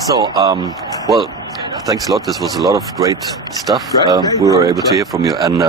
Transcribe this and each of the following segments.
So, well, thanks a lot. This was a lot of great stuff. We were able to hear from you. And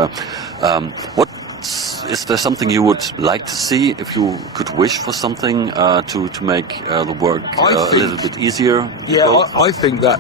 is there something you would like to see if you could wish for something to make the work a little bit easier? Yeah, I think that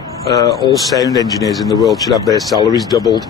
all sound engineers in the world should have their salaries doubled.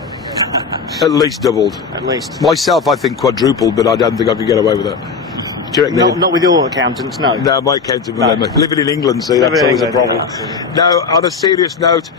At least doubled. At least. Myself, I think quadrupled, but I don't think I could get away with it. Do you reckon not with your accountants, no. No, my accountant will let me. Living in England, see, that's always a problem. Yeah, no, on a serious note,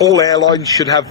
all airlines should have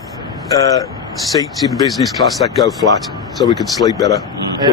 seats in business class that go flat, so we can sleep better.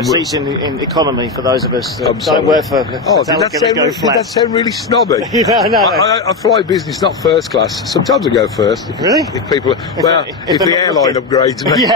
Seats in economy for those of us that don't work for. Did that sound really snobby? No. I fly business, not first class. Sometimes I go first. Really? If people, if the airline upgrades me,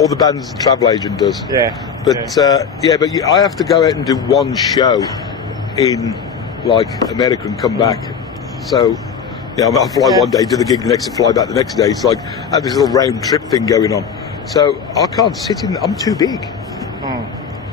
or the band's travel agent does. Yeah. But I have to go out and do one show in like America and come back. So. Yeah, I'll fly one day, do the gig the next, and fly back the next day. It's like I have this little round trip thing going on. So I can't sit in. I'm too big.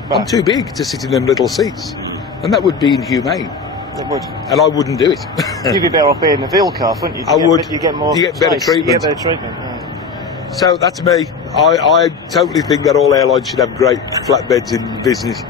I'm too big to sit in them little seats, and that would be inhumane. It would. And I wouldn't do it. You'd be better off being in a Vilcar, wouldn't you? I would. You get more. You get better treatment. You get better treatment. Yeah. So that's me. I totally think that all airlines should have great flatbeds in business.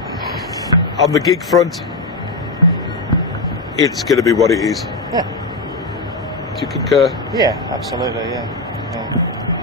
On the gig front, it's going to be what it is. Yeah. Do you concur? Yeah, absolutely. Yeah.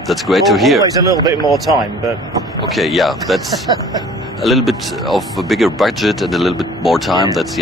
That's great to hear. Always a little bit more time, but. Okay, yeah, that's a little bit of a bigger budget and a little bit more time. Yeah. That's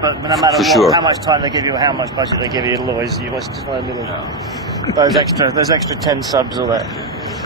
But no matter sure. how much time they give you, or how much budget they give you, it'll always you always just want a little those extra 10 subs or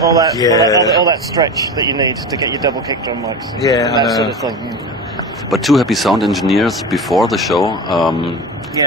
all that stretch that you need to get your double kick drum mics. Yeah, and that sort of thing. But two happy sound engineers before the show.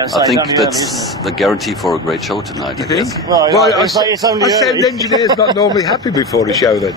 So I think it's only that's early, the guarantee for a great show tonight. You I think? guess. Well, it's only early. Sound engineers not normally happy before a show then.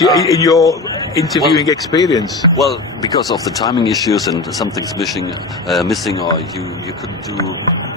In your interviewing experience? Well, because of the timing issues and something's missing, or you couldn't do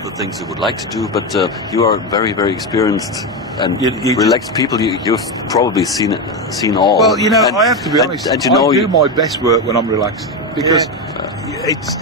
the things you would like to do, but you are very, very experienced and relaxed people. You've probably seen all. Well, I have to be honest. I do my best work when I'm relaxed because it's.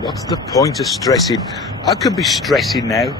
What's the point of stressing? I could be stressing now.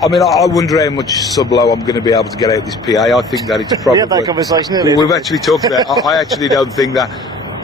I mean, I wonder how much sub-low I'm going to be able to get out of this PA. I think that it's probably... We had that conversation earlier. We've actually talked about it. I actually don't think that...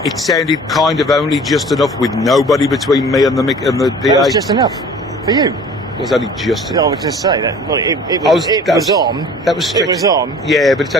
It sounded kind of only just enough with nobody between me and the PA. That was just enough for you. It was only just enough. I was just say that. Well, it was on. That was stretching. It was on. Yeah, but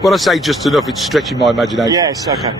when I say just enough, it's stretching my imagination. Yes, okay.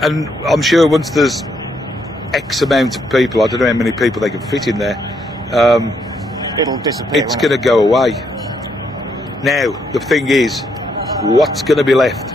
And I'm sure once there's X amount of people, I don't know how many people they can fit in there, it'll disappear. It's going to go away. Now, the thing is, what's going to be left?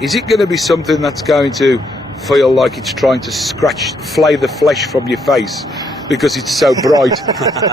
Is it going to be something that's going to feel like it's trying to flay the flesh from your face because it's so bright?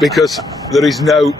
Because there is no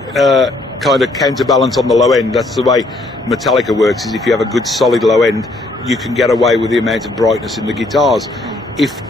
kind of counterbalance on the low end. That's the way Metallica works, is if you have a good solid low end, you can get away with the amount of brightness in the guitars. If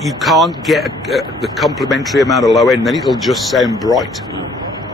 you can't get the complementary amount of low end, then it'll just sound bright.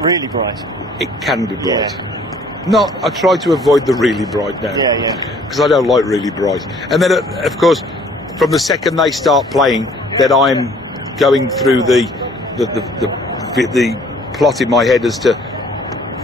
Really bright. It can be bright. I try to avoid the really bright now. Because I don't like really bright. And then, of course, from the second they start playing, then I'm going through the plot in my head as to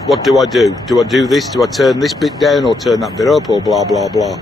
what do I do? Do I do this? Do I turn this bit down or turn that bit up or blah blah blah?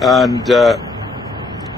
And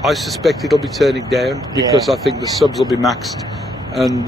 I suspect it'll be turning down because I think the subs will be maxed and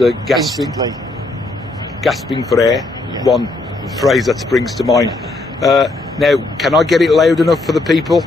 gasping for air. One phrase that springs to mind. Now, can I get it loud enough for the people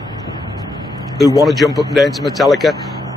who want to jump up and down to Metallica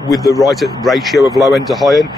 with the right ratio of low end to high end?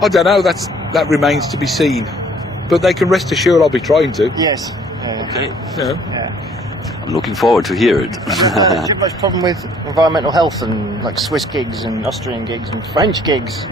I don't know. That remains to be seen. But they can rest assured I'll be trying to. Yes. Okay. Yeah. I'm looking forward to hear it. Do you have much problem with environmental health and like Swiss gigs and Austrian gigs and French gigs?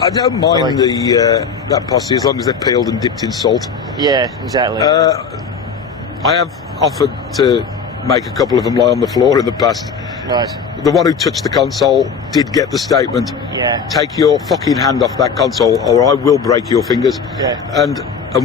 I don't mind that posse as long as they're peeled and dipped in salt. Yeah, exactly. I have offered to make a couple of them lie on the floor in the past. Right. The one who touched the console did get the statement. Yeah. Take your fucking hand off that console or I will break your fingers. Yeah. And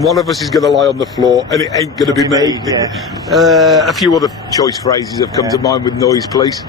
one of us is going to lie on the floor and it ain't going to be me. Yeah. A few other choice phrases have come to mind with noise police.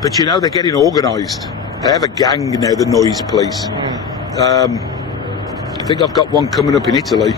But they're getting organised. They have a gang now, the noise police. think I've got one coming up in Italy.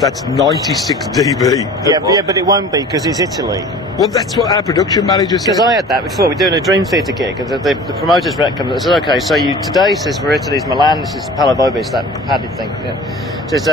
That's 96 dB. Yeah, but it won't be because it's Italy. Well, that's what our production manager said. Because I had that before. We're doing a Dream Theatre gig, and the promoter's rep comes and says, "Okay, so today says for Italy's Milan. This is Palavobis, that padded thing. Yeah. Says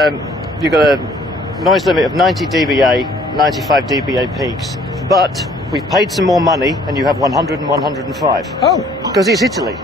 you've got a noise limit of 90 dBA, 95 dBA peaks, but we've paid some more money, and you have 100 and 105. Oh, because it's Italy.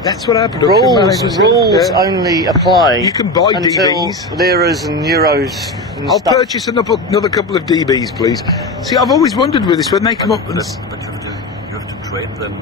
That's what our production manager said. Rules only apply. You can buy until DBs. liras and euros. And I'll stuff. purchase another couple of DBs, please. See, I've always wondered with this when they come up and. But you have to trade them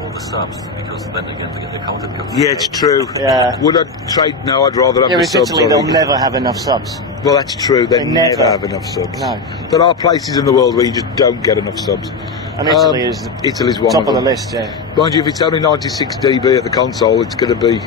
for the subs, because then again they get the counter pills. Yeah, it's true. Yeah. Would I trade? No, I'd rather have the With subs. Italy, I they'll think. never have enough subs. Well, that's true. They never never have enough subs. No. There are places in the world where you just don't get enough subs. And Italy is Italy's one top of of the them. list, yeah. Mind you, if it's only 96 dB at the console, it's going to be.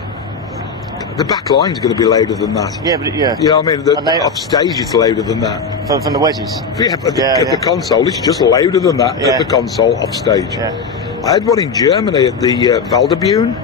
The back line's going to be louder than that. Yeah, but yeah. You know what I mean? And they- Off stage, it's louder than that. From the wedges. Yeah, at Yeah, the console, it's just louder than that Yeah. at the console off stage. Yeah. I had one in Germany at the Waldebühne.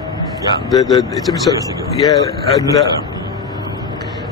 Yeah.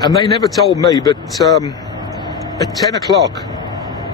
And they never told me, but at 10 o'clock,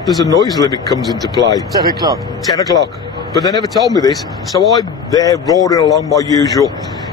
there's a noise limit comes into play. 7 o'clock. 10 o'clock. But they never told me this, so I'm there roaring along my usual,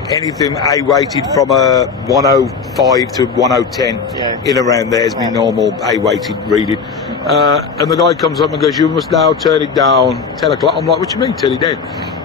anything A-weighted from a 105 to 110, in around there's my normal A-weighted reading. And the guy comes up and goes, "You must now turn it down 10 o'clock. I'm like, "What do you mean, turn it down?"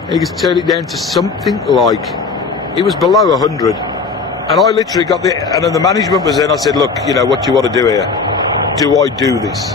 And he goes, "Turn it down to something like," it was below 100. And I literally got and then the management was in. I said, "Look, you know, what do you want to do here? Do I do this?"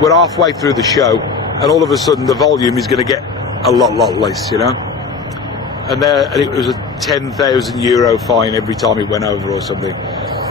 We're halfway through the show, and all of a sudden the volume is going to get a lot less, you know. And it was a €10,000 fine every time it went over or something.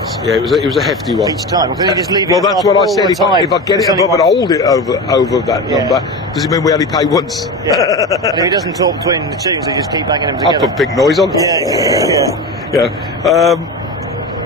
So, yeah, it was a hefty one. Each time. Couldn't you just leave it Well, that's above what I all said. the If time? I get it It's only above and one- hold it over that number, does it mean we only pay once? Yeah. And if he doesn't talk between the tunes, they just keep banging them I together. put big noise on. Yeah.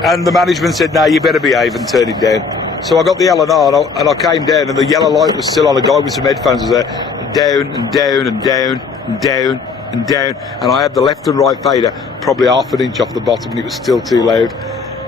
And the management said, "No, you better behave and turn it down." So I got the L&R and I came down, and the yellow light was still on. A guy with some headphones was there, down and down and down and down and down, and I had the left and right fader probably half an inch off the bottom, and it was still too loud.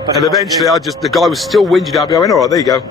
And eventually, the guy was still whinging out. I went, "All right, there you go.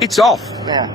It's off. Yeah.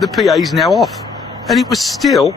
The PA's now off," and it was still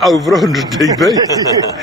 over 100 dB.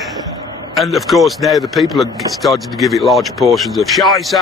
And of course, now the people are starting to give it large portions of "Scheisse,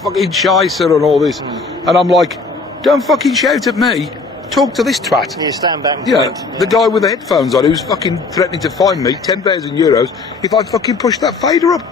fucking Scheisse," and all this. And I'm like, "Don't fucking shout at me. Talk to this twat." You stand back and You know, point. the guy with the headphones on who's fucking threatening to fine me €10,000 if I fucking push that fader up.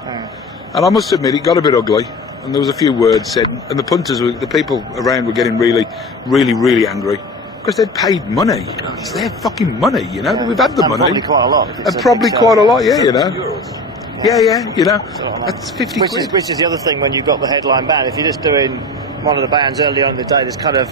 And I must admit, it got a bit ugly. And there was a few words said. And the punters, the people around were getting really angry. Because they'd paid money. It's their fucking money, you know. We've had the And money. probably quite a lot. And probably quite a lot, yeah, you know. Yeah, you know. That's 50 quid. Which is the other thing when you've got the headline band. If you're just doing one of the bands early on in the day, there's kind of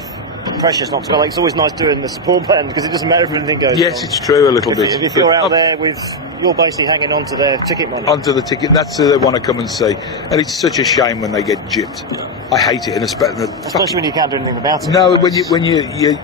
precious not to go. Like, it's always nice doing the support band because it doesn't matter if anything goes Yes, wrong. it's true a little bit. If you're out But there you're basically hanging on to their ticket money. onto the ticket, and that's who they want to come and see. And it's such a shame when they get gypped. I hate it, and Especially when you can't do anything about it. No, when you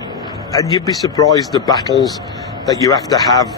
and you'd be surprised the battles that you have to have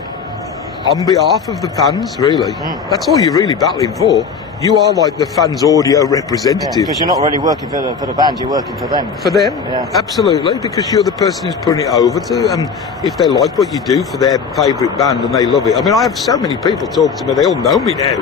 on behalf of the fans. Really, that's all you're really battling for. You are like the fans' audio representative. Because you're not really working for the band, you're working for them. For them, Yeah. absolutely, because you're the person who's putting it over to, and if they like what you do for their favourite band and they love it. I mean, I have so many people talk to me, they all know me now,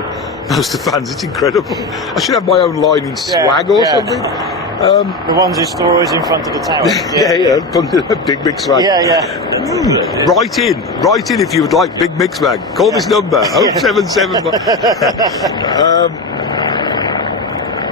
most of the fans, it's incredible. I should have my own line in swag or something. The ones who store always in front of the tower. Big Mix Swag. Yeah. Write in if you would like Big Mix Swag. Call this number, 077.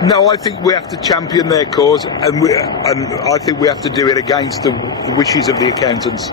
No, I think we have to champion their cause, and I think we have to do it against the wishes of the accountants.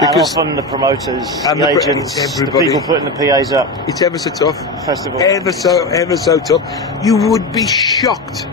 Because and often the promoters, and the agents, the people putting the PAs up. It's ever so tough. Festival. Ever so tough. You would be shocked,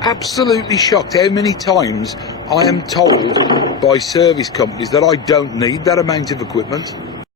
absolutely shocked, how many times I am told by service companies that I don't need that amount of equipment.